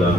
لله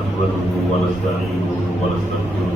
نحمده ونستعينه ونستغفره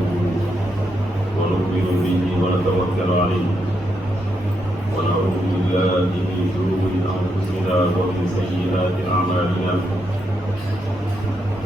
ونؤمن به ونتوكل عليه ونعوذ بالله من شرور أنفسنا ومن سيئات أعمالنا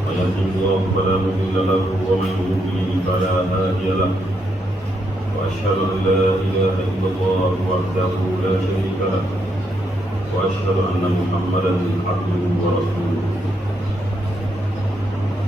من يهده الله فلا مضل له ومن يضلل فلا هادي له وأشهد أن لا إله إلا الله وحده لا شريك له وأشهد أن محمدا عبده ورسوله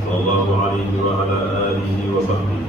صلى الله عليه وعلى آله وصحبه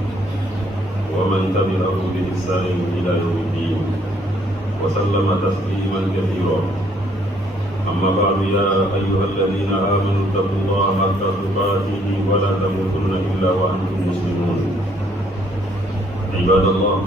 ومن تبعه بإحسان إلى يوم الدين وسلم تسليما كثيرا. أما بعد يا أيها الذين آمنوا اتقوا الله حق تقاته ولا تموتن إلا وأنتم مسلمون. عباد الله،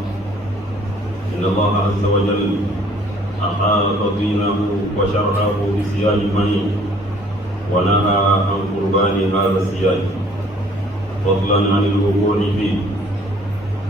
إن الله عز وجل أحاط دينه وشرعه بسياج المني ونهى عن قربان هذا السياج فضلا عن الوقوع فيه.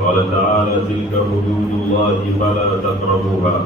قال تعالى: تلك حدود الله فلا تقربوها.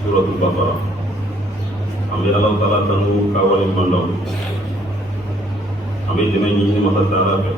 سورة البقرة. أمي الله تعالى تنو كاول المندو أمي دمني نمت تعالى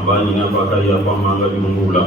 أمي نفاك يا فما جمهولا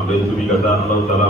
أمي تبي كتا الله تعالى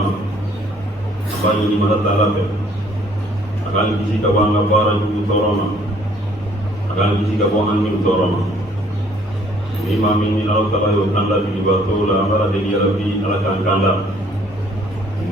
أمي نمت تعالى akan kisi kabang ngabaran ju toroma akan kisi kabang angin toroma ni mami ni Allah Taala yo kanda bi batola amara de ya rabbi ala kan kanda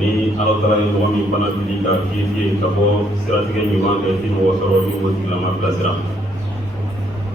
ni Allah Taala yo mami pana bi ka kisi kabo siratige ni wan ke tin wo soro ni wo tilama plasira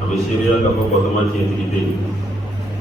abe sharia ka ko tama ci tigite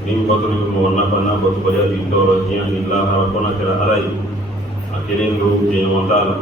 ni batoni mo na pana batu baya di toro ni ani la ha kona kera alai akene ndo ke wandala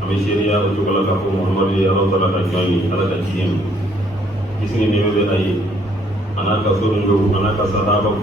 Kami syariah untuk kalau kamu Muhammad ya Allah Taala kami ala kajian. Di sini ni mebe ai anak kasurungu anak sahabat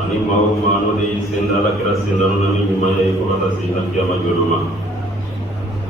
ani mau mano de sendala kira sendala nani maya ko kata si hakia majuluma.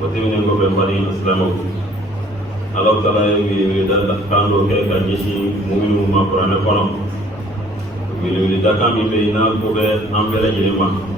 Kote ni ngo be bari Islam. Allah Taala yang dal kando ke kajishi mu'minu ma Qur'an kono. Wili dakami be ina ko be ambele jirema.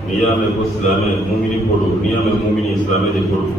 Niyame ko Islamé mumini polo niyame mumini Islamé de polo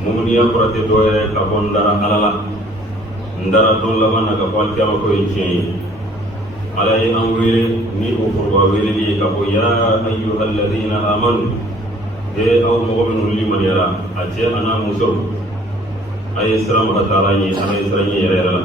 mumini ya korate doere ka bonda alala ndara don la manna ka fal kama ko yinchi alay an wele ni o furwa wele ni ka ko ya ayyuhal ladina amanu de aw mu'minun liman yara aje ana muso ay islam ka tarani ana israni yara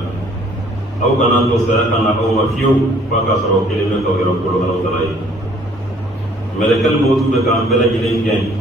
aw kana to sara kana aw mafiu fa ka soro kelime ko yara polo Allah taala melekal mawtu be ka ambela jilen gen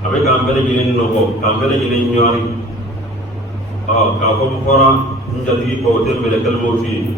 abe ka ambela jilen noko ka ambela jilen nyori ka ko fora njati ko te melekal mawtu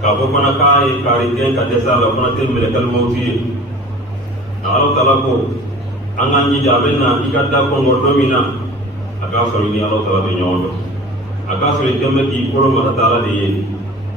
ka ko kana kai kari gen ka desa la kana te melekal mawtu Allah Taala ko anganyi jabe na ikadda ko ngordomina aga so ni Allah Taala be nyondo aga so tembe ki ko ma Taala de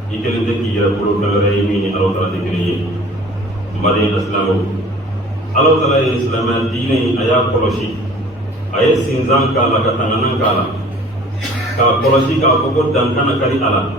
ikelen de ki yara ko dagare ni Allah Taala de kire Mari Islamu Allah Taala Islam dini ayat kolosi ayat sinzan kala katanganan kala ka kolosi ka kokot dan kana kari ala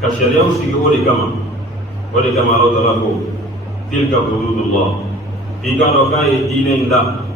ka syariah sigi wali kama Allah Taala ko tilka hududullah tiga rokai dini nda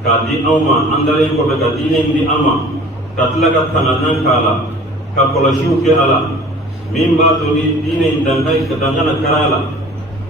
ka di awma andale ko be ka dini di ama ka tlaga tanganan kala ka kolosi ke ala mimba to di dini ndangai katangana karala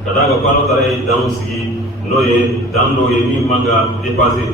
kadaga paro tare dan sigi noye dan noye mi manga dépasser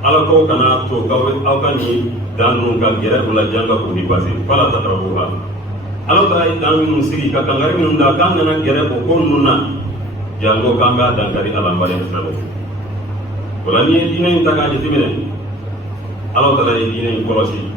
ala ko kana to kawe aw kani dan nun ka gere ula janga ko dépasser fala tatrabuha ala tare dan nun sigi ka kangari nun da kan na gere ko nunna jango kanga dan kari alam bare salo wala ni dinen taka je timene ala tare dinen kolosi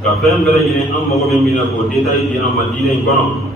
ka fem bere ni am mo be mina ko detay di am dinen kono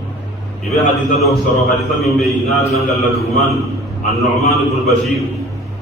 ibe hadisa do soro hadisa min be ina nangal la Luqman an-Nu'man ibn Bashir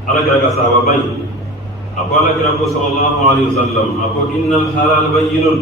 ala ga sahaba bay aqala kira sallallahu alaihi wasallam ako innal halal bayyinun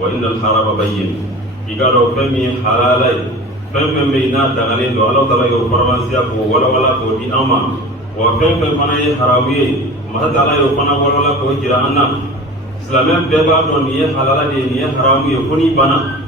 wa innal harama bayyin igaro fami halalai fami be ina dagale do Allah Taala yo farmansiya ko wala ko di ama wa fami fana harawiye ma Taala yo fana wala ko jira anna islam be ba do ni halala de ni harawiye ko ni bana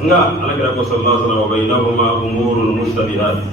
nga alakira ko sallallahu alaihi wasallam bainahuma umurun mushtabihat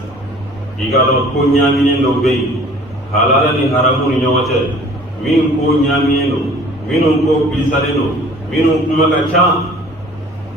igalo ko nyamine no be halala ni haramu ni nyote min ko nyamine no minun ko bisaleno minnu kuma ka ca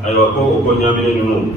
ayiwa ko ko ɲaminen ninnu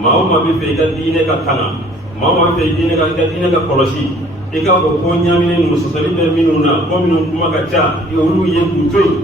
maa o maa bɛ fɛ i ka diinɛ ka tanga maa o maa bɛ fɛ i ka diinɛ ka kɔlɔsi i ka ko ɲaminen ninnu sɔsɔli bɛ minnu na ko minnu kuma ka ca olu ye k'u to yen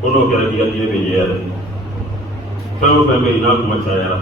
ko n'o kɛra k'i ka diinɛ bɛ jɛya dɛ fɛn o fɛn bɛ yen n'a kuma cayara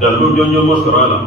dalilu jɔnjɔn ma sɔrɔ a la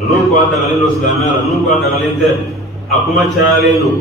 ninnu ko a dagalen don silamɛya la ninnu ko a dagalen tɛ a kuma cayalen don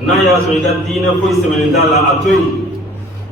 n'a y'a sɔrɔ i ka diinɛ foyi sɛmɛnen t'a la a to yen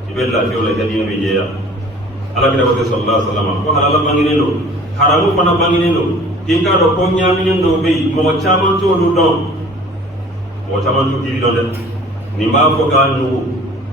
i bɛ lafiya o la i ka diinɛ bɛ jɛya alakira ko sallallahu alaihi wasallam ko halala banginen don haramu fana banginen don k'i k'a dɔn ko ɲaminen dɔw bɛ yen mɔgɔ caman t'olu dɔn mɔgɔ caman t'u kiri dɔn dɛ nin b'a fɔ k'a nugu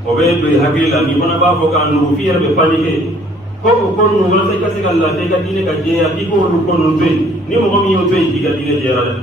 o bɛ don i hakili la nin fana b'a fɔ k'a nugu f'i yɛrɛ bɛ panike ko o ko ninnu walasa i ka se ka lafiya i ka diinɛ ka jɛya k'i k'olu ko ninnu to yen ni mɔgɔ min y'o to yen k'i ka diinɛ jɛyara dɛ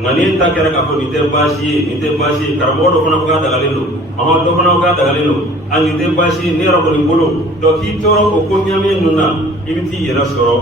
nka ni ta kɛra k'a fɔ nin tɛ baasi ye nin tɛ baasi ye karamɔgɔ dɔ fana ko k'a dagalen don dɔ fana ko k'a dagalen don a nin tɛ baasi ye ne yɛrɛ kɔni bolo donc k'i tɔɔrɔ o ko ɲamin ninnu na i bɛ t'i yɛrɛ sɔrɔ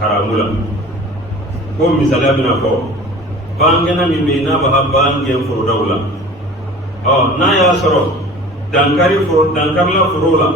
haramu la ko misaliya bɛna fɔ bangɛnna min bɛ yen n'a b'a ka bangɛn forodaw la n'a y'a sɔrɔ dankarila foro la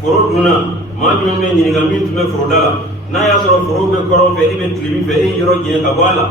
foro dunna maa jumɛn bɛ ɲininka min tun bɛ foroda la n'a y'a sɔrɔ foro bɛ kɔrɔn fɛ i bɛ tile min fɛ e yɔrɔ jɛn ka bɔ a la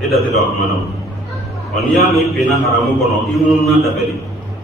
e da tɛ don a kuma na n'i y'a min bɛnna haramu kɔnɔ i munna dabali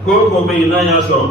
ko ko bɛ yen n'a y'a sɔrɔ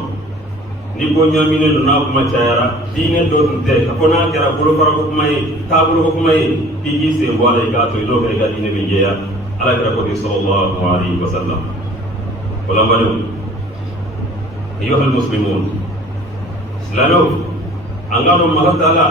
ni ko ɲaminen don n'a kuma cayara diinɛ dɔ tun tɛ a fɔ n'a kɛra bolofarako kuma ye taabolo ko kuma ye k'i k'i sen bɔ a la i k'a to yen n'o kɛra i ka diinɛ bɛ jɛya ala kɛra ko ten sallallahu alaihi wasallam wala n badenw ayyuhal muslimun silamɛw an k'a dɔn Ala Taala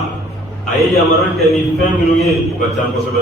a ye yamaruya kɛ ni fɛn minnu ye u ka ca kosɛbɛ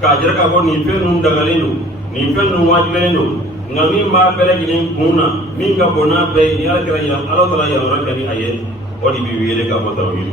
k'a jira k'a fɔ nin fɛn ninnu dagalen don nin fɛn ninnu wajibiyalen don nka min b'a bɛɛ lajɛlen kun na min ka bon n'a bɛɛ ye ni Ala Taala yamaruya kɛ ni a ye o de bɛ wele k'a fɔ tawhid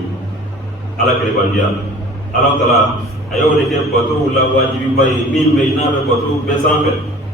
Ala kɛlɛbandiya Ala Taala a y'o de kɛ batow la wajibiba ye min bɛ yen n'a bɛ batow bɛɛ sanfɛ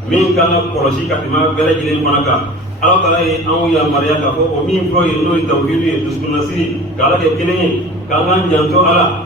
min kan ka kɔlɔsi ka tɛmɛ bɛɛ lajɛlen fana kan Ala Taala ye anw yamaruya k'a fɔ o min fɔlɔ ye n'o ye tawhid ye dusukunnasiri k'Ala kɛ kelen ye k'an k'an janto Ala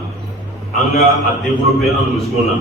an ka a développer an dusukun na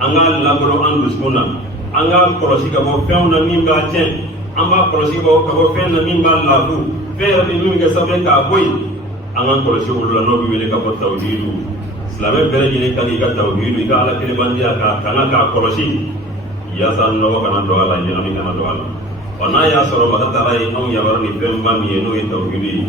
an ka labalo an dusukun na an ka kɔlɔsi ka bɔ fɛnw na min b'a tiɲɛ an b'a kɔlɔsi ka bɔ fɛn na min b'a lafu fɛn yɛrɛ bɛ min kɛ sababu k'a bɔ yen an ka kɔlɔsi olu la n'o bɛ wele ka fɔ tawhidu silamɛ bɛɛ lajɛlen kan k'i ka tawhidu i ka Ala kɛlɛbandiya k'a tanga k'a kɔlɔsi yaasa nɔgɔ kana don a la ɲagami kana don a la wa n'a y'a sɔrɔ Ala Taala ye anw yamaruya ni fɛnba min ye n'o ye tawhidu ye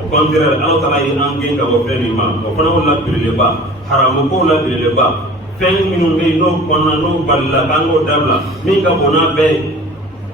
au contraire Ala Taala ye an gɛn ka bɔ fɛn min ma o fana y'o labirilenba haramu kow labirilenba fɛn minnu bɛ yen n'o kɔnɔna n'o balila k'an k'o dabila min ka bon n'a bɛɛ ye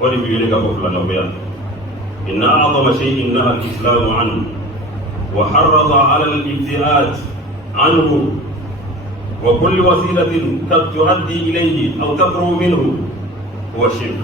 o de bɛ wele ka bɔ filanafɛya inna a'zama shay'in naha al-islamu anhu wa harrada 'ala al-ibti'ad anhu wa kulli wasilatin qad tu'addi ilayhi aw taqrubu minhu huwa shirk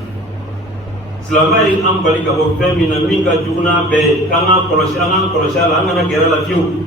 silamɛ ye an bali ka bɔ fɛn min na min ka jugu n'a bɛɛ ye k'an k'an kɔlɔsi a la an kana gɛrɛ a la fiyewu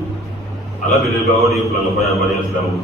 ala belebeleba o de ye filanafɛya baliya silamɛw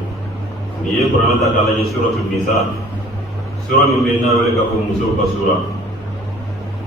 n'i ye kuranɛ ta k'a lajɛ suratul nisa sura min bɛ yen n'a wele ka fɔ musow ka sura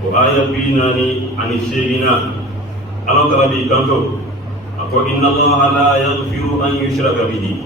o aya 48 Ala Taala b'i kanto a ko inna Allaha la yaghfiru an yushraka bihi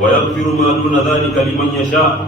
wa yaghfiru ma duna dhalika liman yasha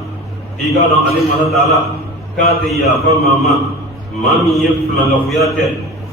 i k'a dɔn ale Ala Taala k'a tɛ yafa maa min ye filankafoya kɛ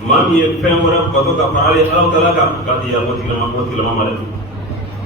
maa min ye fɛn wɛrɛ bato ka fara ale Ala Taala kan k'a tɛ yafa o tigilama ma dɛ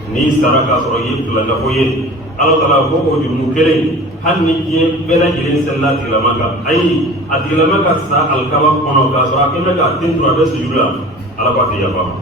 n'i sara k'a sɔrɔ i ye filankafo ye Ala Taala ko o jurumu kelen hali ni diɲɛ bɛɛ lajɛlen sɛlila a tigilama kan ayi a tigilama ka sa alikaba kɔnɔ k'a sɔrɔ a kɛn bɛ k'a ten turu a bɛ sujudu la Ala k'a tɛ yafa ma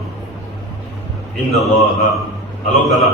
inna Allaha Ala Taala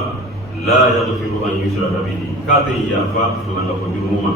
la yaghfiru an yushraka bihi k'a tɛ yafa filankafo jurumu ma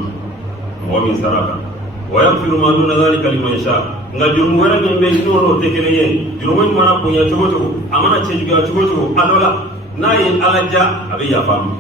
mɔgɔ min sara a kan wa yaghfiru ma duna dhalika liman yasha nka jurumu wɛrɛ min bɛ yen n'o tɛ kelen ye jurumu in mana bonya cogo cogo a mana cɛjuguya cogo cogo a dɔ la n'a ye Ala ja a bɛ yafa ma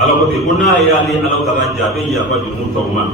Ala ko ten ko n'a ye ale Ala Taala ja a bɛ yafa jurumu tɔw ma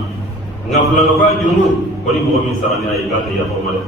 nka filankafo jurumu ko ni mɔgɔ min sara ni a ye k'a tɛ yafa o ma dɛ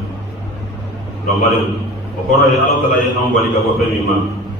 donc badenw o kɔrɔ ye Ala Taala ye an bali ka bɔ fɛn min ma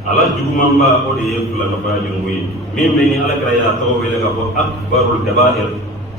ala jugumanba o de ye filankafaya jurumu ye min bɛ ni Ala kɛra y'a tɔgɔ wele ka fɔ akbarul kaba'ir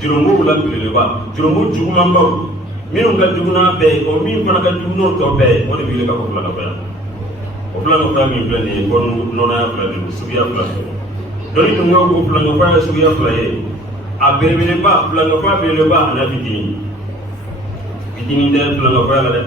jurumu la belebeleba jurumu jugumanbaw minnu ka jugu n'a bɛɛ ye o min fana ka jugu n'o tɔ bɛɛ ye o de bɛ wele ka fɔ filankafaya o filankafaya min filɛ nin ye ko nɔnɔya fila de don suguya fila de don dɔnni tun ko filankafaya ye suguya fila ye a belebeleba filankafaya belebeleba a n'a fitinin tɛ filankafaya la dɛ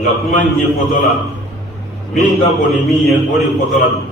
nka kuma ɲɛfɔtɔ la min ka bon ni min ye o de kɔtɔla don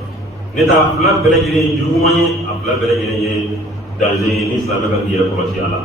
ne ta fila bɛɛ lajɛlen ye juguman ye a fila bɛɛ lajɛlen ye danger ye ni silamɛ ka k'i yɛrɛ kɔlɔsi a la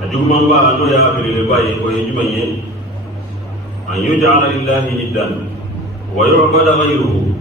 a jugumanba n'o y'a belebeleba ye o ye jumɛn ye an yuj'ala lillahi niddan wa yu'bada ghayruhu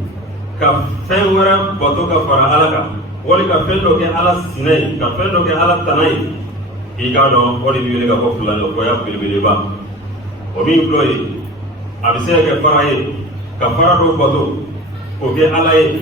ka fɛn wɛrɛ bato ka fara ala kan wali ka fɛn dɔ kɛ ala sinɛ ye ka fɛn dɔ kɛ ala tana ye i k'a dɔn o de bɛ wele ka fɔ filanɛkoya belebeleba o min filɛ ye a bɛ se ka kɛ fara ye ka fara dɔw bato k'o kɛ ala ye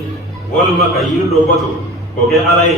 walima ka yiri dɔw bato k'o kɛ ala ye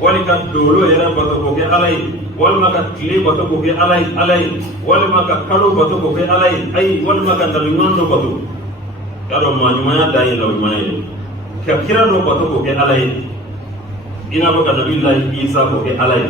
wali ka dolo yɛrɛ bato k'o kɛ ala ye walima ka tile bato k'o kɛ ala ye walima ka kalo bato k'o kɛ ala ye ayi walima ka nabi ɲuman dɔ bato k'a dɔn maa ɲumanya dan ye nabi ɲumanya ye ka kira dɔ bato k'o kɛ ala ye i n'a fɔ ka nabi lahi isa k'o kɛ ala ye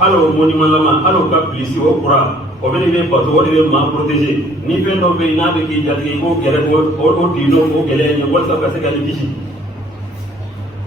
hali o mɔnimalama hali o ka bilisi o kura o bɛ de bɛ bato o de bɛ maa protégé ni fɛn dɔ bɛ yen n'a bɛ k'i jatigɛ i k'o gɛrɛ o diinɛ o gɛlɛya ɲɛ walasa ka se ka i kisi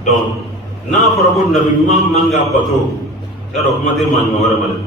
donc n'a fɔra ko nabi ɲuman man ka bato y'a dɔn kuma tɛ maa ɲuman wɛrɛ ma dɛ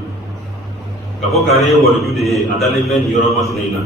ka fɔ kare ye waliju de ye a dalen bɛ nin yɔrɔ masina in na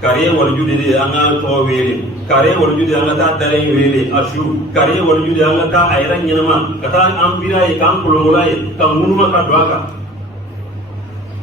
kare ye waliju de ye an ka tɔgɔ wele kare ye waliju de ye an ka taa dalen wele a su kare ye waliju de ye an ka taa a yɛrɛ ɲɛnama ka taa an bira ye k'an kolonkola ye ka ŋunuma ka don a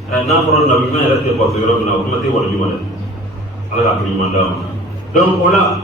kan n'a fɔra nabi ɲuman yɛrɛ tɛ bato yɔrɔ min na o kuma tɛ waliju ma dɛ ala ka hakili ɲuman d'a ma donc o la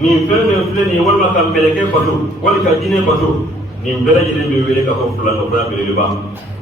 nin fɛn fɛn filɛ nin ye walima ka mɛlɛkɛ bato wali ka jinɛ bato nin bɛɛ lajɛlen bɛ wele ka fɔ filanɛkoya belebeleba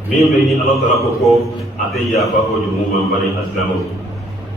min bɛ ni ala taala ko a tɛ yafa o jurumu ma bani alisilamɛw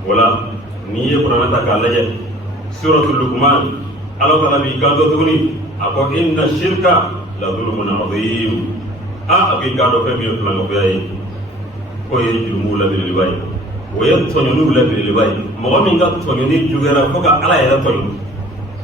wala n'i ye kuranɛ ta k'a lajɛ suratul Luqman ala taala b'i kanto tuguni a ko inna shirka la zulmun azim a b'i kanto fɛn min ye filanɛkoya ye k'o ye jurumu la belebeleba ye o ye tɔɲɔniw la belebeleba ye mɔgɔ min ka tɔɲɔni juguyara fo ka ala yɛrɛ tɔɲɔ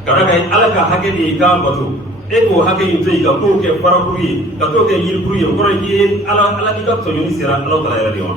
ka d'a kan ala ka hakɛ de ye k'a bato e k'o hakɛ in to yen ka t'o kɛ farakuru ye ka t'o kɛ yirikuru ye o kɔrɔ k'i ye ala k'i ka tɔɲɔni sera ala taala yɛrɛ de ma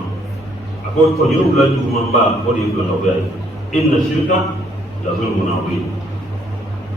a ko tɔɲɔniw la jugumanba o de ye filanɛkoya ye inna shirka la zulmun azim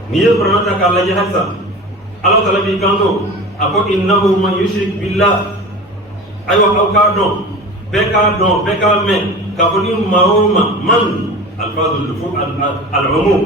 n'i ye kuranɛ ta k'a lajɛ halisa ala taala b'i kanto a ko innahu man yushrik billah ayiwa aw k'a dɔn bɛɛ k'a mɛn k'a fɔ ni maa o maa man al-umum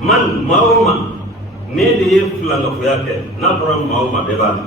man maa o maa ne de ye filanɛkoya kɛ n'a fɔra maa o maa bɛɛ b'a la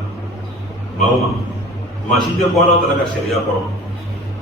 maa o maa si tɛ bɔ ala taala ka sariya kɔrɔ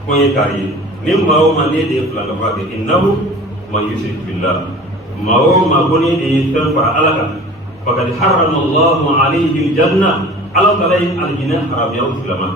ko ye kari ye ni maa o maa ne de ye filanɛkoya kɛ innahu man yushrik billah maa o maa ko ne de ye fɛn fara ala kan faqad harrama Allahu alayhi al-janna ala taala ye alijinɛ haramuya o tigilama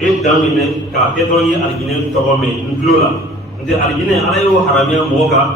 e dan min bɛ k'a kɛ dɔrɔn ye alijinɛ tɔgɔ mɛn n tulo la n tɛ alijinɛ ala y'o haramuya mɔgɔ kan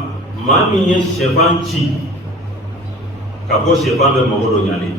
maa min ye sɛfan ci ka bɔ sɛfan bɛ mago dɔ ɲalen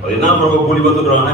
parce que n'a fɔra ko bolibato dɔrɔn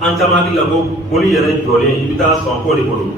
an caman hakili la ko boli yɛrɛ jɔlen i bɛ taa sɔn ko de bolo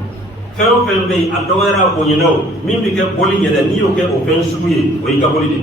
fɛn o fɛn bɛ yen a dɔgɔyara a bonyana o min bɛ kɛ boli ɲɛdɛ n'i y'o kɛ o fɛn sugu ye o y'i ka boli de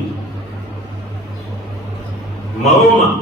maa o maa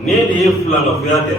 ne de ye filanɛkoya kɛ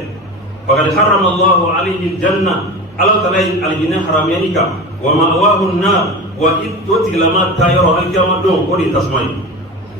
faqad harrama Allahu alayhi al-janna ala taala ye alijinɛ haramuya i kan wa ma'wahu an-nar wa i to tigilama taa yɔrɔ alikiyama don o de ye tasuma ye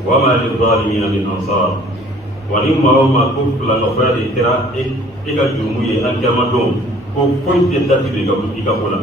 wa ma lil-zalimina min ansar wa ni maa o maa ko filanɛkoya de kɛra e ka jurumu ye alikiyama don ko foyi tɛ dati don i ka ko la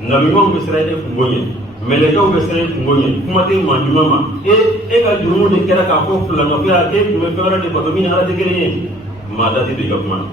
nabiɲumanw bɛ siran e kungo ɲɛ mɛlɛkɛw bɛ siran e kungo ɲɛ kuma tɛ maa ɲuman ma e ka jurumu de kɛra k'a fɔ filanɛkoya k'e tun bɛ fɛn wɛrɛ de bato min ni ala tɛ kelen ye maa dati don i ka kuma na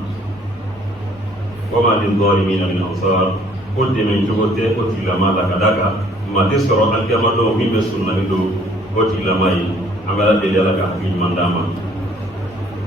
wa ma lil-zalimina min ansar ko dɛmɛ cogo tɛ o tigilama la ka d'a kan maa tɛ sɔrɔ alikiyama don min bɛ sunnani don o tigilama ye an bɛ ala deli ala ka hakili ɲuman d'a ma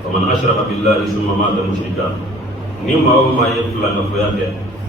faman ashraka billahi summa mata mushrika ni maa o maa ye filanɛkoya kɛ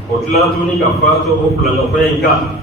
o tilala tuguni ka faatu o filanɛkoya in kan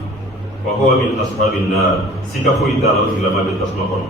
wa huwa min ashabin nar sika foyi t'a la o tigilama bɛ tasuma kɔnɔ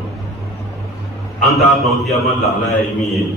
an t'a dɔn kiyama lahalaya ye min ye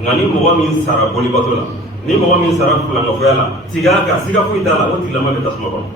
nka ni mɔgɔ min sara bolibato la ni mɔgɔ min sara filanɛkoya la tigɛ a kan sika foyi t'a la o tigilama bɛ tasuma kɔnɔ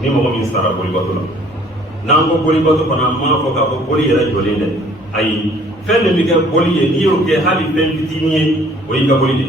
ni mɔgɔ min sara bolibato la n'an ko bolibato fana an m'a fɔ k'a fɔ boli yɛrɛ jɔlen dɛ ayi fɛn min bɛ kɛ boli ye n'i y'o kɛ hali fɛn fitinin ye o y'i ka boli de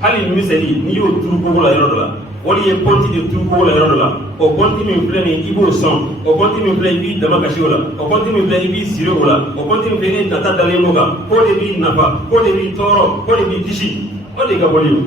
hali misɛli n'i y'o turu kogo la yɔrɔ dɔ la wali ye pɔnti de turu kogo la yɔrɔ dɔ la o pɔnti min filɛ nin i b'o sɔn o pɔnti min filɛ i b'i dama kasi o la o pɔnti min filɛ i b'i siri o la o pɔnti min filɛ i nata dalen b'o kan k'o de b'i nafa k'o de b'i tɔɔrɔ k'o de b'i kisi o de y'i ka boli ye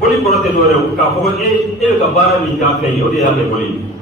boli kɔrɔ tɛ dɔwɛrɛ ye k'a fɔ ko e bɛ ka baara min k'a fɛn ye o de y'a kɛ boli ye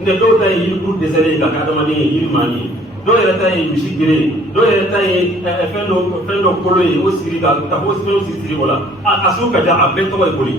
nde dɔw ta ye yirikuru dɛsɛlen ka kɛ adamaden ye yiri maa ye dɔw yɛrɛ ta ye misi gere dɔw yɛrɛ ta ye fɛn dɔ kolo ye o siri ka fɔ fɛnw siri o la a sugu ka ca a bɛɛ tɔgɔ ye koli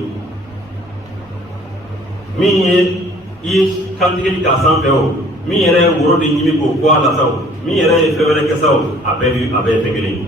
min ye i ye kantigɛli k'a sanfɛ o min yɛrɛ ye woro de ɲimi k'o bɔ a la sa o min yɛrɛ ye fɛn wɛrɛ kɛ sa o a bɛɛ ye fɛn kelen ye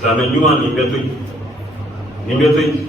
silamɛ ɲuman nin bɛɛ to yen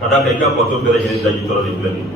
ka da kan i ka bato bɛɛ lajɛlen daji tɔrɔ de filɛ nin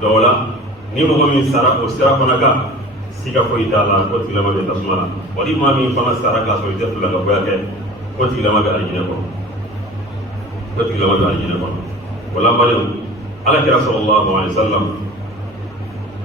dɔw la ni mɔgɔ min sara o sira fana kan siga foyi t'a la ko tigilama bɛ tasuma la wa ni maa min fana sara k'a sɔrɔ i tɛ fila ka bɔya kɛ ko tigilama bɛ alijinɛ kɔnɔ wala balenw alakira sallallahu alaihi wasallam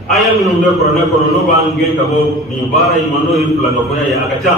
aya minnu bɛ kuranɛ kɔnɔ n'o b'an gɛn ka bɔ nin baara in ma n'o ye fila ka bɔya ye a ka ca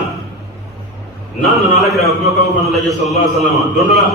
n'an nana alakira ka kumakanw fana lajɛ sallallahu alaihi wasallam don dɔ la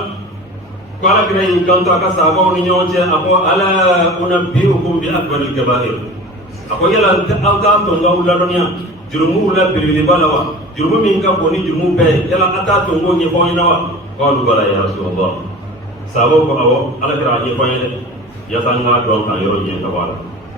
ko alakira y'i kanto a ka sahabaw ni ɲɔgɔn cɛ a ko ala unabbi'ukum bi akbaril kaba'ir a ko yala aw t'a to n k'aw ladɔnniya jurumu la belebeleba la wa jurumu min ka bon ni jurumu bɛɛ ye yala a t'a to n k'o ɲɛfɔ aw ɲɛna wa qalu bala ya rasulullah sahabaw ko awɔ alakira a ɲɛfɔ an ye dɛ yaasa an k'a dɔn k'an yɔrɔ ɲɛ ka bɔ a la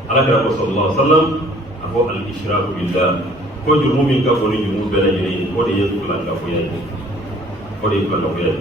alakira ko sallallahu alaihi wasallam a ko al-ishraku billah ko jurumu min ka bon ni jurumu bɛɛ lajɛlen ye o de ye filankafoya ye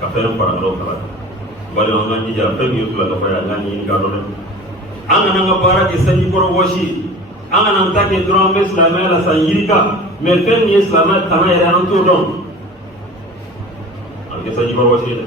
ka fɛn fara dɔw kala bari an ka jija fɛn min ye filankafoya an k'a ɲini k'a dɔn dɛ an kana an ka baara kɛ sanji kɔrɔ wɔsi an kana an ta kɛ dɔrɔn an bɛ silamɛya la san yirika mɛ fɛn min ye silamɛya tana yɛrɛ an t'o dɔn a bɛ kɛ sanji kɔrɔ wɔsi dɛ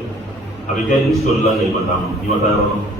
a bɛ kɛ i solila nka i ma taa yɔrɔ la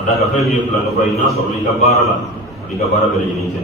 a da ka fɛn min ye filankafoya ye n'a sɔrɔ i ka baara la i ka baara bɛɛ lajɛlen cɛ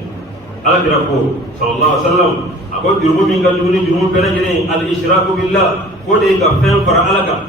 alakira ko sallallahu alaihi wasallam a ko jurumu min ka jugu ni jurumu bɛɛ lajɛlen al-ishraku billah ko de ye ka fɛn fara ala kan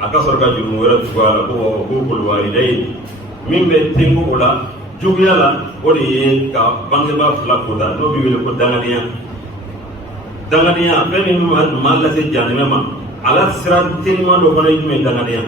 a ka sɔrɔ ka jurumu wɛrɛ tugu a la ko hukukul walidayn min bɛ tenku o la juguya la o de ye ka bangebaa fila kota n'o bɛ wele ko dangadenya fɛn min ma lase janɛmɛ ma ala sira teliman dɔ fana ye jumɛn dangadenya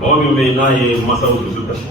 mɔgɔ min bɛ yen n'a ye masaw dusu kasi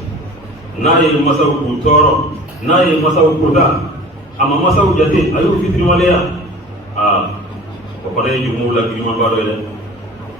n'a ye masaw k'u tɔɔrɔ n'a ye masaw kota a ma masaw jate a y'u fitiriwaleya o fana ye jurumuw la girimanba dɔ ye dɛ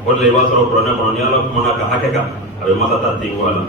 o de la i b'a sɔrɔ kuranɛ kɔnɔ ni ala kumana ka hakɛ kan a bɛ masa ta tenku a la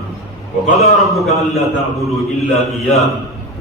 wa qada rabbuka alla ta'budu illa iyyah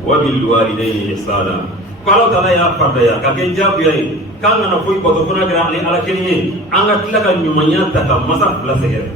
wa bil walidayni ihsana ko ala taala y'a fardaya ka kɛ jagoya ye k'an kana foyi bato fana kɛra ni ala kelen ye an ka tila ka ɲumanya ta ka masa fila sɛgɛrɛ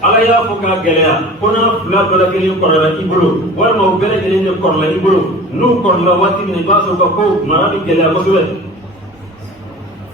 ala y'a fɔ k'a gɛlɛya ko n'a fila bɛɛ lajɛlen kɔrɔla i bolo walima u bɛɛ lajɛlen de kɔrɔla i bolo n'u kɔrɔla waati min i b'a sɔrɔ ka ko mara bɛ gɛlɛya kosɛbɛ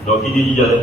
donc i jija dɛ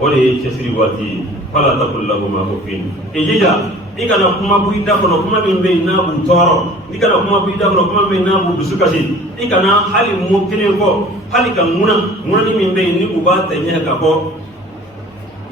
o de ye cɛsiri waati ye fala taqul lahuma uffin i jija i kana kuma bɔ i da kɔnɔ kuma min bɛ yen n'a b'u tɔɔrɔ i kana kuma bɔ i da kɔnɔ kuma min bɛ yen n'a b'u dusu kasi i kana hali mot kelen fɔ hali ka ŋunani min bɛ yen ni u b'a ta ɲɛ ka fɔ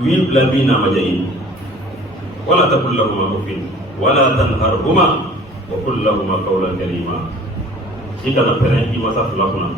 u y'i bila min na a ma diya i ye wala taqul lahuma uffin wala tanharhuma wa qul lahuma qawlan karima i kana pɛrɛn i masa fila kunna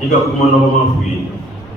i ka kuma nɔgɔman f'u ye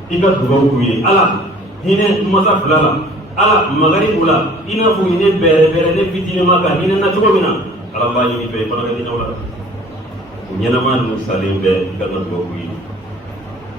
i ka dugawu k'u ye ala hinɛ masa fila la ala magaribu la i n'a fɔ ne bɛrɛ ne fitininma kan hinɛ na cogo min na ala b'a ɲini fɛ i fana ka hinɛ o la o ɲɛnama ninnu salen bɛɛ i ka na dugawu k'u ye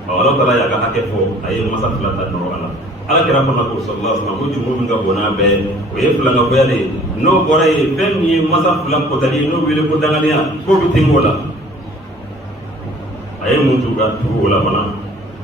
ala taala y'a ka hakɛ fɔ a ye masa fila ta nɔrɔ a la ala kɛra fana ko sallallahu alaihi wasallam ko jurumu min ka bon n'a bɛɛ o ye filankafoya de ye n'o bɔra ye fɛn min ye masa fila kotali ye n'o wele ko dangadenya k'o bɛ tengu o la a ye mun tugu o la fana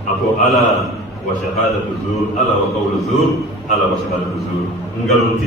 a ko ala wa shahadatu zur ala wa qawlu zur ala wa shahadatu zur ngalon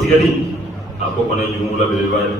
tigɛli a ko fana ye jurumu la belebeleba ye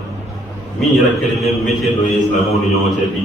min yɛrɛ kelen bɛ métier dɔ ye silamɛw ni ɲɔgɔn cɛ bi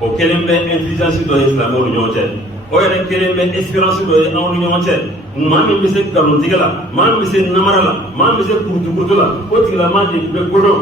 o kelen bɛ intelligence dɔ ye silamɛw ni ɲɔgɔn cɛ o yɛrɛ kelen bɛ espérance dɔ ye anw ni ɲɔgɔn cɛ maa min bɛ se ngalontigɛ la maa min bɛ se namara la maa min bɛ se kurutu la o tigilama de bɛ kodɔn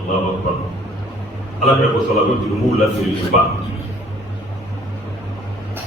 Allahu akbar ala kɛra ko sɔla ko jurumu la belebeleba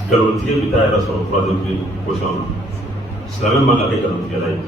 ngalontigɛ bɛ taa yɛrɛ sɔrɔ troisième position na silamɛ man ka kɛ ngalontigɛla ye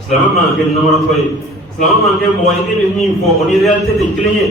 silamɛ man ka kɛ namaratɔ ye silamɛ man ka kɛ mɔgɔ ye e bɛ min fɔ o ni réalité tɛ kelen ye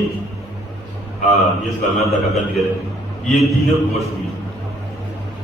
i ye silamɛya da ka kan tigɛ dɛ i ye diinɛ kuma su ye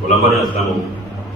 o la mari asilamu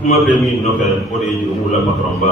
kuma bɛ min nɔfɛ o de ye jurumu la patɔrɔnba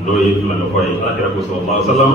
n'o ye filankafoya ye ala kɛra ko sallallahu alaihi wasallam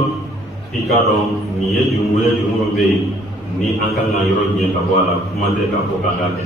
i k'a dɔn nin ye jurumu min bɛ yen ni an kan ka yɔrɔ ɲɛ ka bɔ a la kuma tɛ k'a fɔ k'an k'a kɛ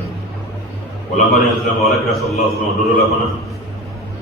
o la mari asilamu ala kɛra sallallahu alaihi wasallam dɔ la fana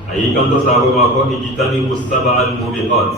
ayi kanto sahabo ma ko ijtanibu sab'al mubiqat,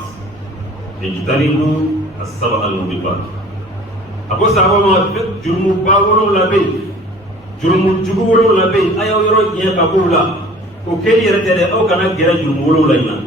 ijtanibu as-sab'al mubiqat. Ako sahabo ma jurumu bawolo labe, jurumu juguro labe, ayo yoro nya kabula ko keli rete o kana gera jurumu wolo layna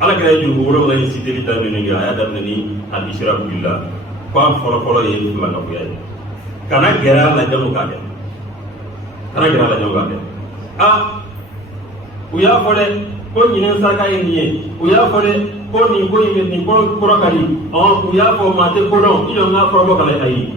ala gera jurumu wolo lay siteli tan ni nga aya dan ni al-ishraku billah ko folo ye fulanga ko yayi kana gera la jamu ka de, kana gera la jamu ka de uya fole ko nyinen saka yeniye uya fole ko ni ko yime ni ko kali uya fo mate ko don iyo nga fo kala ayi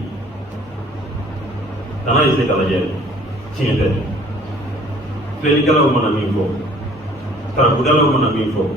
kana ise kala je chinte feli kala mana min fo tara budala mana min fo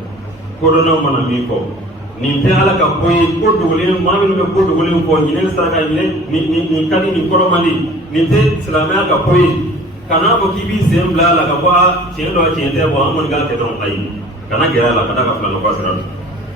ko don mana min fo ni te ala ka koy ko dogole ma min be ko dogole ko nyinen saka nyine ni kali ni ko mali ni te islamia ka koy kana ko kibi sembla la ka ba chendo chente bo amon ga te don ayi kana gera la kada ka flan ko asira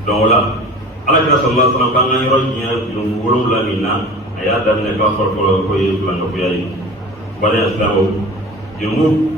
don wala ala kira sallallahu alaihi wasallam kan ayro nya dum wolum la minna aya dan ne ka for ko yi flan ko yayi bale islamo jumu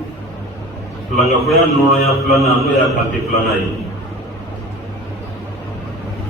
flan ko ya no ya flan no ya ka te flan ayi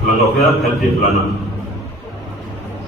flan ko ya ka te flan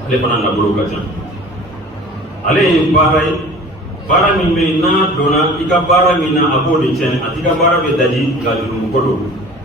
ale pana na buru ka chan ale barai bara min be na dona ika bara min na abodi chen atika bara be daji ga jurumu kodo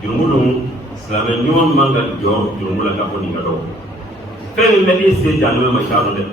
jurumu dum islamen nyom manga jo jurumu la ka boni ngado fe min be se janu ma sharu de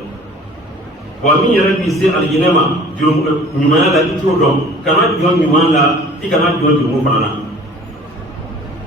wa min yara bi se al jinema jurumu nyuma la ito dom kana jo nyuma la ika na jo jurumu fanana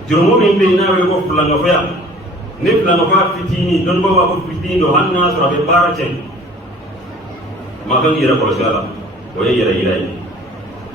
jurumu min be na we ko fulanga fa ne fulanga fa fitini don ba wa ko fitini do hanna so be bara chen makan yara ko sala o ye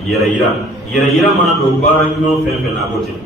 yɛrɛ mana don baara ɲuman fɛn fɛn na a b'o ten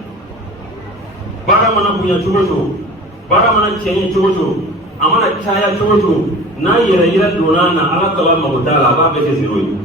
baara mana bonya cogo cogo baara mana cɛɲɛ cogo cogo a mana caya cogo cogo n'a yɛrɛ donna na ala tala mago t'a la a b'a bɛɛ kɛ zero ye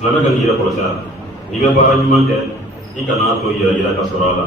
silamɛ ka n'i yɛrɛ kɔlɔsi a la n'i bɛ baara ɲuman kɛ i kana to yɛrɛ ka sɔrɔ a la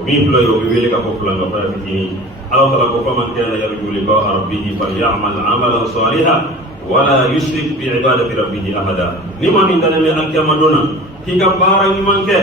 o min filɛ ye o bɛ wele ka fɔ filankɛ fɔlɔ fitinin ala tala ko faman kana yarju liqa'a rabbihi falyamal amalan salihan wala yushrik bi ibadati rabbihi ahada. Ni ma min taname alkiyama dona kika bara nyuman ke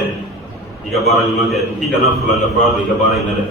kika na fulanga fa do ka bara ina de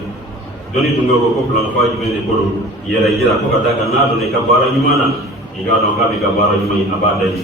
doni tungo ko fulanga fa jibe ne bodo yera ko kada kana do ne ka bara nyumana iga no ka bi ka bara nyumai abada yi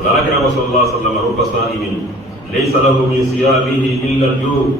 wala kira sallallahu alaihi wasallam rubba sa'imin laysa lahu min siyamihi illa al-ju'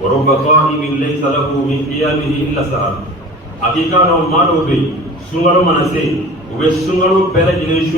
wa rubba qa'imin laysa lahu min qiyamihi illa sa'a. Hakika no mado be sungalo manase ube sungalo bela jile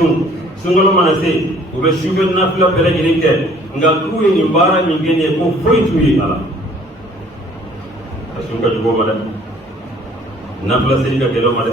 sungalo manase ube shugo nafla bela jile ke nga kuwe ni bara nyingine ko foi tuyi ala asunga jugo mada nafla serika kelo mada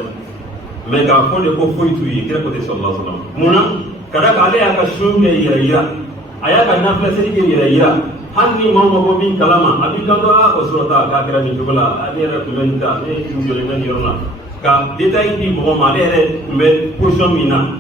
me ga fode ko foi tuyi kira ko te sallallahu alaihi wasallam muna kada kale aka shunge yira aya ka nafla serika yira hanni mama ko min kalama abi kando ko surata ka kira ni jugula adira kumenta ne jugule ngani yorna ka détail di mo ma lere mbe position mina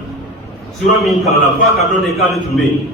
sura min kala fa ka do de ka de tumbe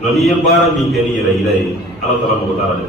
no ni bara min keni yera ilai ala tala mo tara de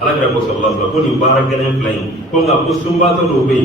ala kira ko sallallahu alaihi wasallam ko ni bara kenen play ko nga postum ba to do be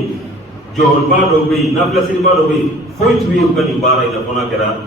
jor ba do be na place ba do be foi tu yi ko ni bara ida kona kira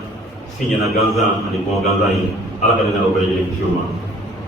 sinya na ganza ani ko ganza yi ala ka na obe yi fiuma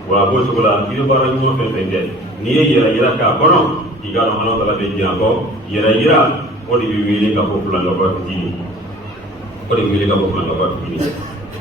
wa bo sugula yi bara ni mo fe fe de ni yera ka kono diga no ala tala be jina ko yera o de bi wele ka ko fulanga ba fitini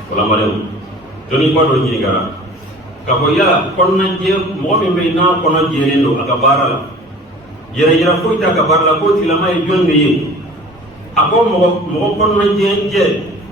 wala ma dem doni ko do ni gara ka ko ya kon na je mo be be na ko na je le aka bara la yera ko ita ka bara la ko ti la mai jonde yi ako mo kon na je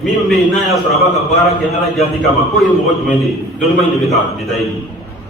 min be na ya sura ba ka bara ke ala jati kama ko ye mo jumende doni mai be ka detail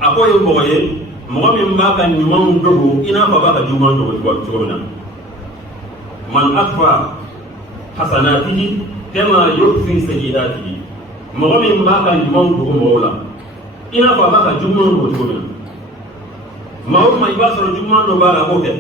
ako ye mo min ba ka nyumon dogo ina fa ba ka nyumon dogo ko na man akfa hasanatihi kama yukfi sayyiatihi mo min ba ka nyumon dogo mola ina fa ba ka nyumon dogo na ma o mai ba so nyumon dogo ba ko ke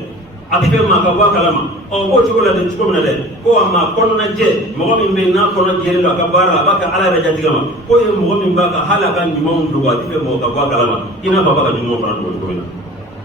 atibe ma ka ba kalama o ko chugo la de chugo na de ko ma kon na je mo min be na kon na je la ka bara ba ka ala raja tigama ko ye mo min ba ka hala kan nyumon dogo atibe mo ka ba kalama ina fa ba ka nyumon fa dogo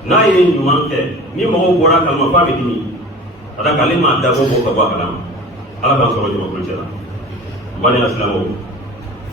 na ye nyumon ke ni mo bora kalma fa be dimi ada kalima da bo ka ba kalama ala kan so mo ko cela bani aslamo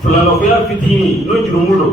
fulano ko ya fitini no jurumudo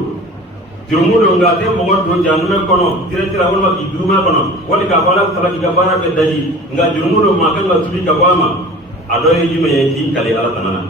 jurumudo ngate mo do jannume kono tira wala ki duruma kono wala ka fala tala ki gabara be daji nga jurumudo ma kan tubi ka wama ado e jume ki kale ala tanana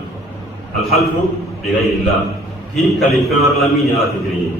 al halfu bi ghayri allah ki kale fewar la min ala tiri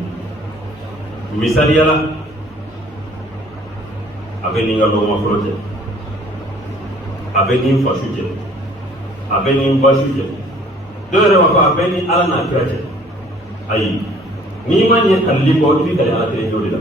misali yala abeni nga do ma projet abeni fasuje abeni basuje dole wa fa abeni ala na kraje ayi ni ma nye kalli ko ibi kale ala tele jodi la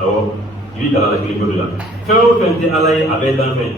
awo ibi kale ala tele jodi la fewo fente ala ye abe dan fen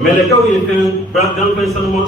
mele kaw ye fen bra dan fen sanmo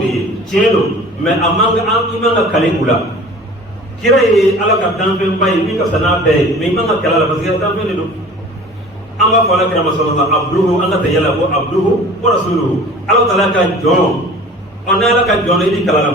de chelo me amanga am imanga kale kula kira ye ala ka dan fen bay mi ka sana be me imanga kala la parce que dan fen do anga fala kira masallallahu abduhu anga tayala ko abduhu wa rasuluhu ala taala ka jon ona ala ka jon ibi kala la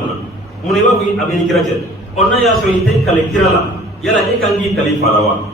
mun ba ko abeni kira je onna ya so ite kale kirala yala ikangi kale farawa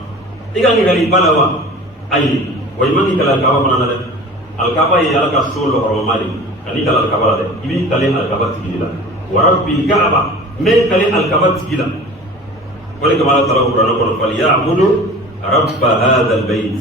ikangi kale balawa ayi way mani kala kawa fana de al kaaba ya ka solo ro mali kani kala al kaaba de ibi kale al kaaba tigila wa rabbi kaaba men kale al kaaba tigila wala kama tara qur'an ko fal ya'budu rabb hadha al bayt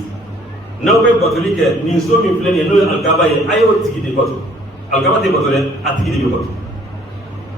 naw be batulike ni so mi pleni no al kaaba ya ayo tigidi batu al kaaba de batule atigidi batu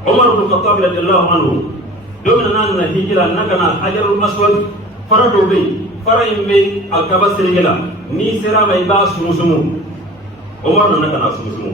Umar ibn Khattab radhiyallahu anhu domin nan na hijira nakana hajarul aswad farado be fara imbe alkaba serigela ni sera mai ba sumusumu Umar nan nakana sumusumu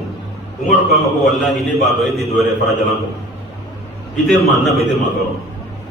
Umar ka ko wallahi ne ba do ite dore fara jalan ko ite manna be te makaro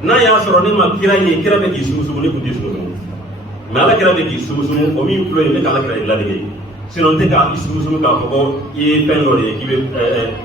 na ya soro ni ma kira be ki sumusumu ni kundi sumusumu mala kira be ki sumusumu o mi flo be kala kira illa de sinon te ka sumusumu ka ko e pengo de ki be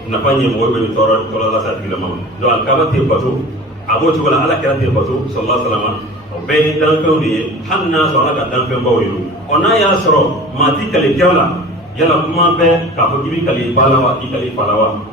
na panye mo be toro la sa tigila mam do alkaba te bato aboti wala ala kira te bato sallallahu alaihi wasallam o be dan fe odi hanna so ala ka dan fe bawo yiru ona ya soro mati kale kala yala kuma be ka fo gibi kale balawa ikale falawa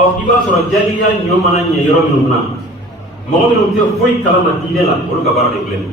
o iba soro jaliya nyo mana nye yoro minu na mo minu te foi kala madine la o ka bara de klen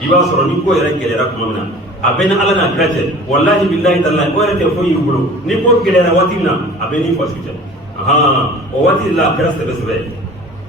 iba soro ni ko yere gelera kuma mina abena ala na grace wallahi billahi taala o yere te foi yubulo ni ko gelera watina abeni fasuje aha o wati la grace be sebe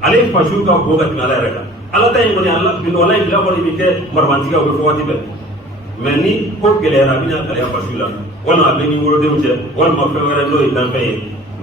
ale fashu ka ko ga ala reka ala tay ngoni ala bin wallahi bila ko ni ke marmantiga ko fawati be meni ko gelera bina kala fashu la wala be ni woro dem je wala ma fewere no idan fe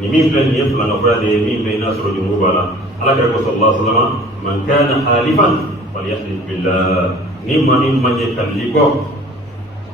ni min plan ni fula na fura de min be na soro jumu bala ala ka ko sallallahu alaihi wasallam man kana halifan falyahlif billah ni manin manje kalli ko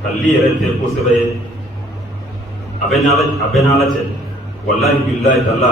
kalli rete ko sebe abena ala che wallahi billahi taala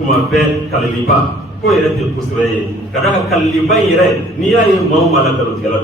kuma be kalli ba ko yere te kusre kada ka kalliban yere ni yayi mawma la kalo tigala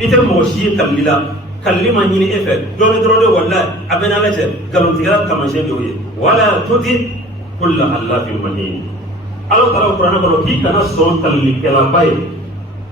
ite mo shi kallila kallima ni efe dole walla abena la je kalo tigala kama je doye wala tudi kullu allafi mahin Allah taala qur'an ko ki kana son kalli kala bay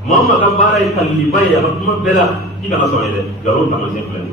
mamma kan bare kallibay ya kuma bela ki kana son yede garo kama je plan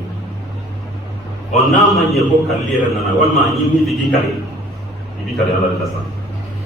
onna ma je ko kallira nana wal ma ni ni digi kare ibi kare ala ta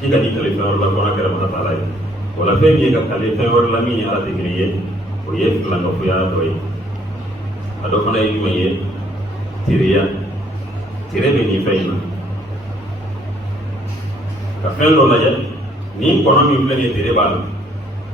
ika di kale fawar la kona kare mata taala wala fe mi ga kale fawar la mi ala digriye o ye fla no fu ya doy ado kana yi maye tiriya tire be ni fayna ka fello la ya ni kono mi fle ni tire bal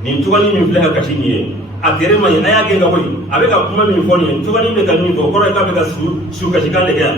ni tugani mi fle ka shini a tire mai aya ge ga boy abe ka kuma mi foni tugani be ka mi ko koro ka be ka su ka shikande ga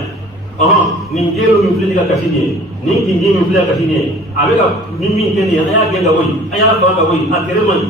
ni ngelo mi fle ka shini ni kingi mi fle ka shini abe ka mimi keni aya ge ga boy aya fa ga boy a tire mai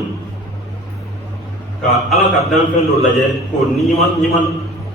ka ala ka dan fendo laje ko ni man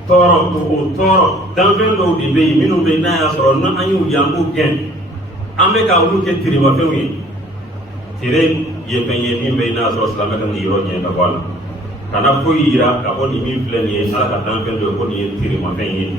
toro ko toro dan fendo di be minu be na ya soro na ayu yangu gen ambe ka wu ke tiri ma fewi tire ye penye min be na soro salama kan yiro nye ka wala kana fo yira ka ko ni min fle ni ala ka dan fendo ko ni tiri ma penye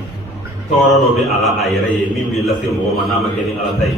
toro do be ala ayere ye min be la se mo ma na ma ke ni ala tay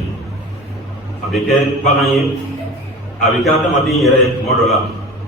abike baganye abika ta madin yere modola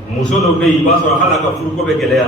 muso do be ba soro hala ka furu ko be geleya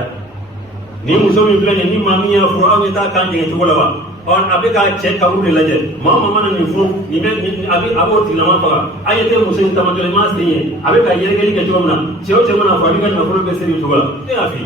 ni muso mi fle ni mami ya furu aw ta kan je to la on abe ka che ka wuri laje mama mana ni furu ni be abi abo ti na ma fa ayete muso ta ma tole ma sinye abe ka yere geli ke jomna cheo che mana fa ni ka furu be seri to la ni afi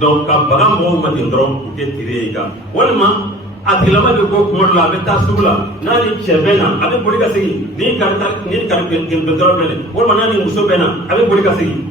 donc ka bagam bo ma tin dron ke tire ka walma a tigilama bɛ bɔ kuma dɔ la a bɛ taa sugu la n'a ni cɛ bɛ na a bɛ boli ka segin ni kari dɔrɔn bɛ walima n'a ni muso bɛ na a bɛ boli ka segin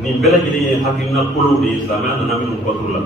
nin bɛɛ lajɛlen ye hakilina kolow de ye silamɛya nana minnu kɔturu la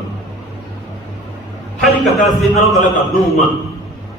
hali ka taa se Ala Taala ka donw ma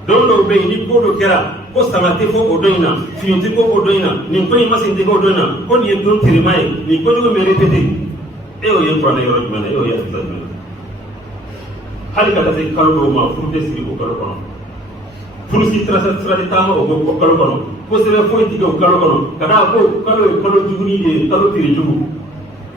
don dɔw bɛ yen ni ko dɔ kɛra ko sanga tɛ fɔ o don in na fini tɛ fɔ o don in na nin ko in ma sen tɛ fɔ o don in na ko nin ye don terima ye nin kojugu mɛ répété e y'o ye kuranɛ yɔrɔ jumɛn na e y'o ye hadisa jumɛn na hali ka taa se kalo dɔw ma furu tɛ siri o kalo kɔnɔ furu si sira tɛ taama o kalo kɔnɔ ko sɛbɛn foyi tɛ kɛ o kalo kɔnɔ ka d'a ko kalo ye kalo juguni de ye kalo tiri jugu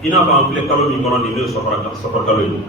i n'a fɔ an filɛ kalo min kɔnɔ nin n'o ye sɔfɔr kalo ye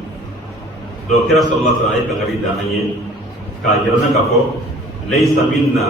donc kira sallallahu alaihi wasallam a ye dankari da an ye k'a jira na k'a fɔ laysa minna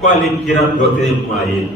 ko ale kira dɔ tɛ maa ye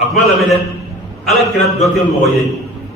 a kuma lamɛn dɛ ala kira dɔ tɛ mɔgɔ ye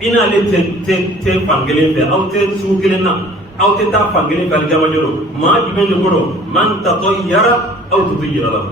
i n'ale tɛ fan kelen fɛ aw tɛ sugu kelen na aw tɛ taa fan kelen fɛ alijama jɔrɔ maa jumɛn de bolo man tatayyara aw tutayyara lahu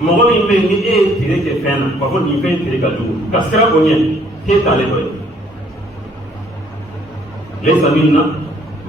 mɔgɔ min bɛ yen ni e ye tere kɛ fɛn na k'a fɔ nin fɛn tere ka jugu ka sira o ɲɛ k'e t'ale dɔ ye laysa minna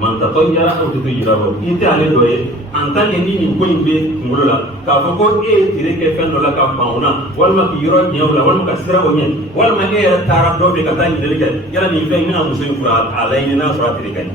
man tatayyara aw tutayyara lahu i tɛ ale dɔ ye en tant que ni nin ko in bɛ kunkolo la k'a fɔ ko e ye tere kɛ fɛn dɔ la ka ban o la walima k'i yɔrɔ ɲɛ o la walima ka sira o ɲɛ walima e yɛrɛ taara dɔ fɛ ka taa ɲininkali kɛ yala nin fɛn in bɛna muso in furu a laɲini n'a sɔrɔ a tere ka ɲi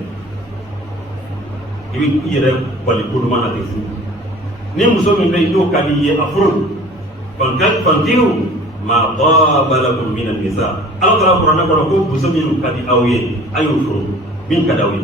i bɛ i yɛrɛ bali ko ɲuman na ten furu ni muso min bɛ yen n'o ka di i ye a furu fankiru ma taba lakum mina nisa Ala Taala kuranɛ kɔnɔ ko muso minnu ka di aw ye a y'o furu min ka di aw ye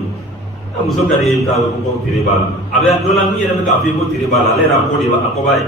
a muso ka di e k'a ko tere b'a la a bɛ dɔ la min yɛrɛ bɛ k'a fɔ i ko tere b'a la ale yɛrɛ a ko de a kɔba ye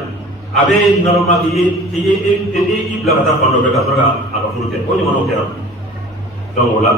a bɛ naloma k'i ye bila ka taa fan dɔ fɛ ka sɔrɔ ka a ka furu kɛ o ɲɔgɔnnaw kɛra donc o la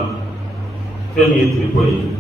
fɛn min ye tere ko ye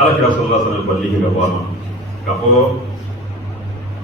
Ala kira sallallahu alaihi wasallam bali kɛ ka bɔ a ma k'a fɔ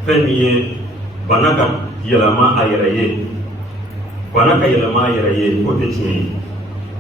fɛn min ye bana ka yɛlɛma a yɛrɛ ye bana ka yɛlɛma a yɛrɛ ye k'o tɛ tiɲɛ ye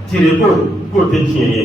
tere ko k'o tɛ tiɲɛ ye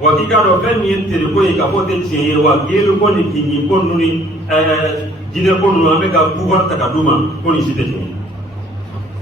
wa k'i k'a dɔn fɛn min ye tere ko ye k'a fɔ o tɛ tiɲɛ ye wa geelu ko ni kingi ko ninnu ni jinɛ ko ninnu an bɛ ka pouvoir ta ka d'u ma ko nin si tɛ tiɲɛ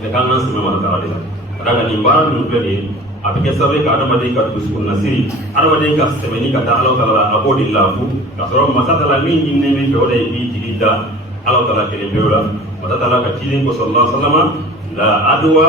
ye k'an k'an sɛmɛ Ala Taala de la ka d'a kan nin baara ninnu filɛ nin ye a bɛ kɛ sababu ye ka adamaden ka dusukun nasiri adamaden ka sɛmɛni ka taa Ala Taala la a b'o de lafu ka sɔrɔ masa Taala min ɲininen bɛ fɛ o de ye b'i jigi da Ala Taala kelen pewu la masa Taala ka cilen ko sallallahu alaihi wasallam la adwa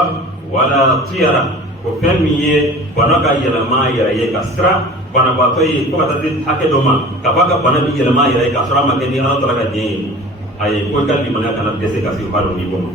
wala tiyara ko fɛn min ye bana ka yɛlɛma a yɛrɛ ye ka sira banabaatɔ ye fo ka taa se hakɛ dɔ ma ka fɔ a ka bana bɛ yɛlɛma a yɛrɛ ye k'a sɔrɔ a ma kɛ ni Ala Taala ka diɲɛ ye a ye ko i ka limaniya kana dɛsɛ ka se hali o niveau ma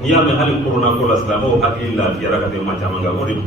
n'i y'a mɛn hali corona ko la silamɛw hakili lafiyara ka tɛmɛ maa caman kan o de don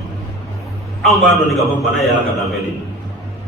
anw b'a dɔn k'a fɔ bana ye Ala ka danfɛn de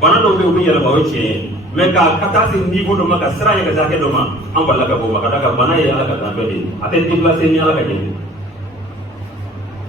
bana dɔw bɛ yen u bɛ yɛlɛma o ye tiɲɛ ye mais ka taa se niveau dɔ ma ka sira ye ka se hakɛ dɔ ma an balila ka bɔ o ma ka d'a kan bana ye Ala ka danfɛn de a tɛ déplacer ni Ala ka diɲɛ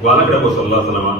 wa Ala kira ko sallallahu alaihi wasallam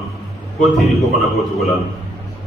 ko tiri ko fana b'o cogo la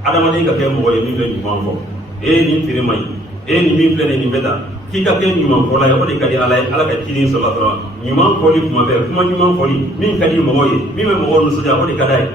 adamaden ka kɛ mɔgɔ ye min bɛ ɲuman fɔ nin tiri man ɲi nin min filɛ nin bɛ tan k'i ka kɛ ɲuman fɔla ye o de ka di Ala ye Ala ka ciden sallallahu alaihi wasallam ɲuman fɔli kuma bɛɛ kuma ɲuman fɔli min ka di mɔgɔw ye min bɛ mɔgɔw nisɔndiya o de ka d'a ye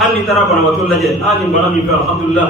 hali n'i taara banabaatɔ lajɛ nin bana min fɛ alhamdulillah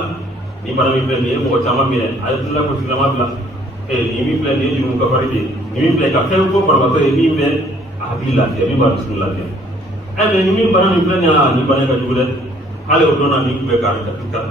nin bana min filɛ nin ye mɔgɔ caman minɛ a ye tila ko tigilama bila nin min filɛ nin ye jurumu kafari de ye nin min filɛ ka fɛn fɔ banabaatɔ ye min bɛ a hakili lafiya min b'a dusukun lafiya mais nin min bana min filɛ nin ye nin bana ka jugu dɛ hali o dɔnna min tun bɛ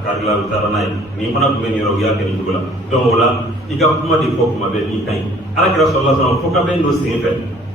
kari la u taara n'a ye nin fana tun bɛ nin yɔrɔ u y'a kɛ nin cogo la donc o la i ka kuma de fɔ kuma bɛɛ min ka ɲi Ala kira sallallahu alaihi wasallam fo ka bɛn don sen fɛ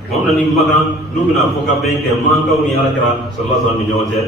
tuma min na ni makan n'u bɛna fɔ ka bɛn kɛ mankanw ni Ala kira sallallahu alaihi wasallam ni ɲɔgɔn cɛ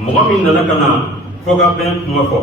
mɔgɔ min nana ka na fɔ ka bɛn kuma fɔ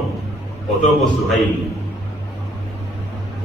o tɔgɔ ko Suhayl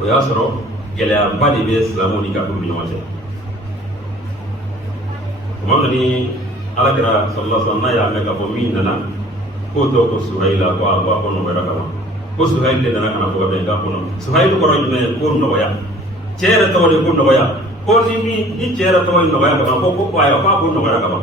o y'a sɔrɔ gɛlɛyaba de bɛ silamɛw ni kafiriw ni ɲɔgɔn cɛ tuma min na ni Ala kira sallallahu alaihi wasallam n'a y'a mɛn ka fɔ min nana ko dɔw ko Suhayla ko a ko nɔgɔyara ka ban ko Suhayl de nana ka na fɔ ka bɛn k'a kɔnɔ Suhayl kɔrɔ jumɛn ye ko nɔgɔya cɛ yɛrɛ tɔgɔ de ko nɔgɔya ko ni cɛ yɛrɛ tɔgɔ ye nɔgɔya ka ban ko ayiwa k'a ko nɔgɔyara ka ban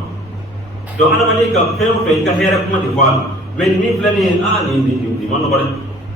donc adamaden ka fɛn o fɛn i ka hɛrɛ kuma de fɔ a la mais nin min filɛ nin ye nin ma nɔgɔ dɛ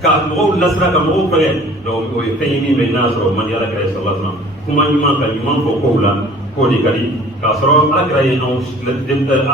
ka mɔgɔw lasira ka mɔgɔw fɛngɛ donc o ye fɛn ye min bɛ n'a sɔrɔ man di Ala kira sallallahu alaihi wasallam kuma ɲuman ka ɲuman fɔ kow la k'o de ka di k'a sɔrɔ Ala kira ye anw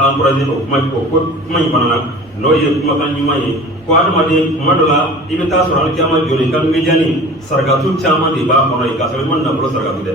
encouragé o kuma in fana na n'o ye kumakan ɲuman ye ko adamaden kuma dɔ la i bɛ taa sɔrɔ alikiyama jɔlen i ka mejani sarakatu caman de b'a kɔnɔ ye k'a sɔrɔ i ma nafolo sarakatu dɛ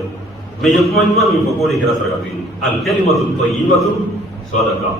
mais i ye kuma ɲuman min fɔ k'o de kɛra sarakatu ye alkalimatu tayyibatu sadaqa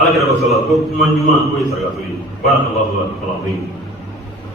Ala kira ko sallallahu ko kuma ɲuman k'o ye sarakatu ye barakallahu lakum fil azim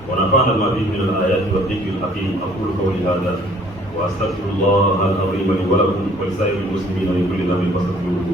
wa nafa'ana bima fihi min al-ayati wa dhikril hakim aqulu qawli hadha وأستغفر الله العظيم لي ولكم ولسائر المسلمين من كل ذنب فاستغفروه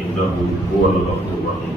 إنه هو الغفور الرحيم.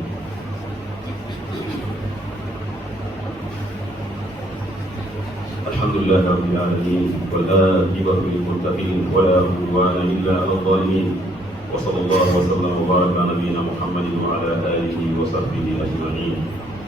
الحمد لله رب العالمين والعاقبة للمتقين ولا عدوان إلا على الظالمين وصلى الله وسلم وبارك على نبينا محمد وعلى آله وصحبه أجمعين.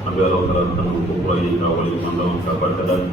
Nabi Allah telah mengukur kawali mandang kabar kadang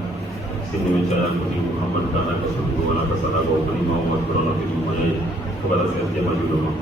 sini mencari Nabi Muhammad karena keseluruhan kesadaran bahwa lima umat berada di dunia kepada setiap majulah.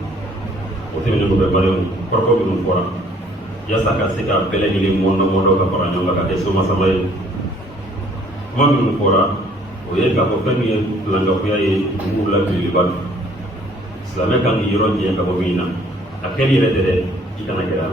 Waktu ini juga berbaring perkara bingung orang. Ya sahaja sekarang pelai ini mondo kapal yang enggak ada semua sama ini. Mami orang, orang kapal kami langgar punya mula bilibat. Selama kami iron dia kapal mina, akhirnya redere ikan akhirnya.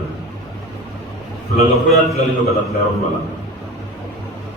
Langgar punya selalu kata teror malah.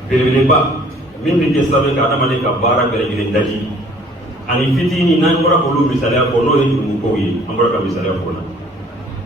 Bilibat, mimi dia sahaja kata mereka bara beli daji. Ani fitini nan bora kolu misalnya kono itu mukowi, ambora kami misalnya kono.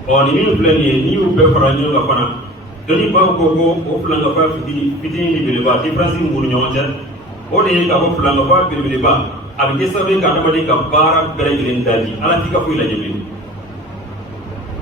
Oh ini plan ni ube peranyo kapana. Jadi bawa koko, orang apa fitini di beliau, diferensi murni aja. Orang yang kau orang apa beliau, abis itu sampai kata mereka barak gerai daji, alat tiga full aja beliau.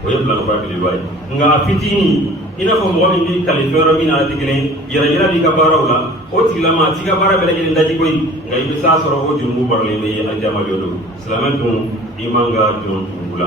Orang apa beliau, enggak fitini. Ina semua ini kalau orang ini alat tiga ni, jara tiga barak lah. Oh tiga barak gerai daji koi, enggak bisa seorang kau jumbo berlebih ni aja malu. Selama tu imangga jumbo.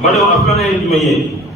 Mana apa ni cuma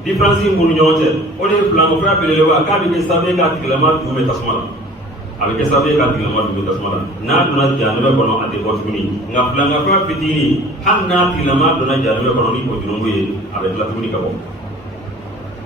diferensi murni aja. Orang pelan apa beliau, kami bisa sampai kat kilometer 2 meter semula. Abi ke sampai kat kilometer 2 meter semula. Nak jangan kono ati bos kuni. Ngaplang apa pitini. Han na kilometer jangan kono ni ko jununggu ye. Abi telah kuni kabo.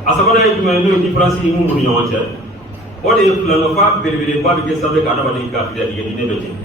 Asal itu mana diferensi murni aja. Orang pelan apa beliau abi ke sampai kat mana ni kat dia ini betul.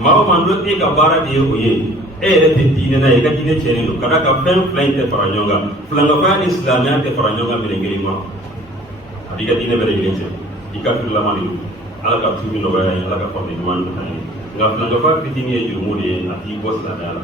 Mau mandu ti kabara dia ye. Repetine na eka dine chenu kada ka fen flain te faranyonga flanga fa islamia te faranyonga melengeli ma adiga dine melengeli che ika filama ni ala ka tubi no baya ala ka fami man hani nga flanga fa fitini e jumudi ati bos la dala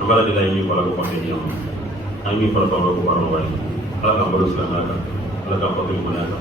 ambala de la yimi ko la ko fami ni ami ko ko ko waro wai ala ka bodo islamia ka ala ka fatu manaka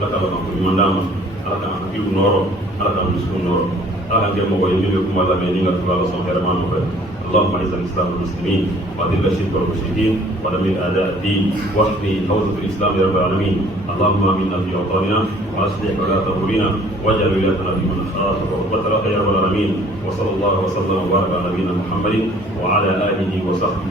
ala ka ko mandama ala ka ko noro ala ka musu noro ala ka mo ko yimi ko mala me ni nga tula so herman mo اللهم اعز الاسلام والمسلمين واذل الشرك والمشركين ودمر اعداء الدين واحمي حوزه الاسلام يا رب العالمين. اللهم امنا في اوطاننا واصلح ولاة امورنا واجعل ولايتنا في من خافك واتقاك يا رب العالمين. وصلى الله وسلم وبارك على نبينا محمد وعلى اله وصحبه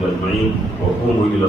اجمعين وقوموا الى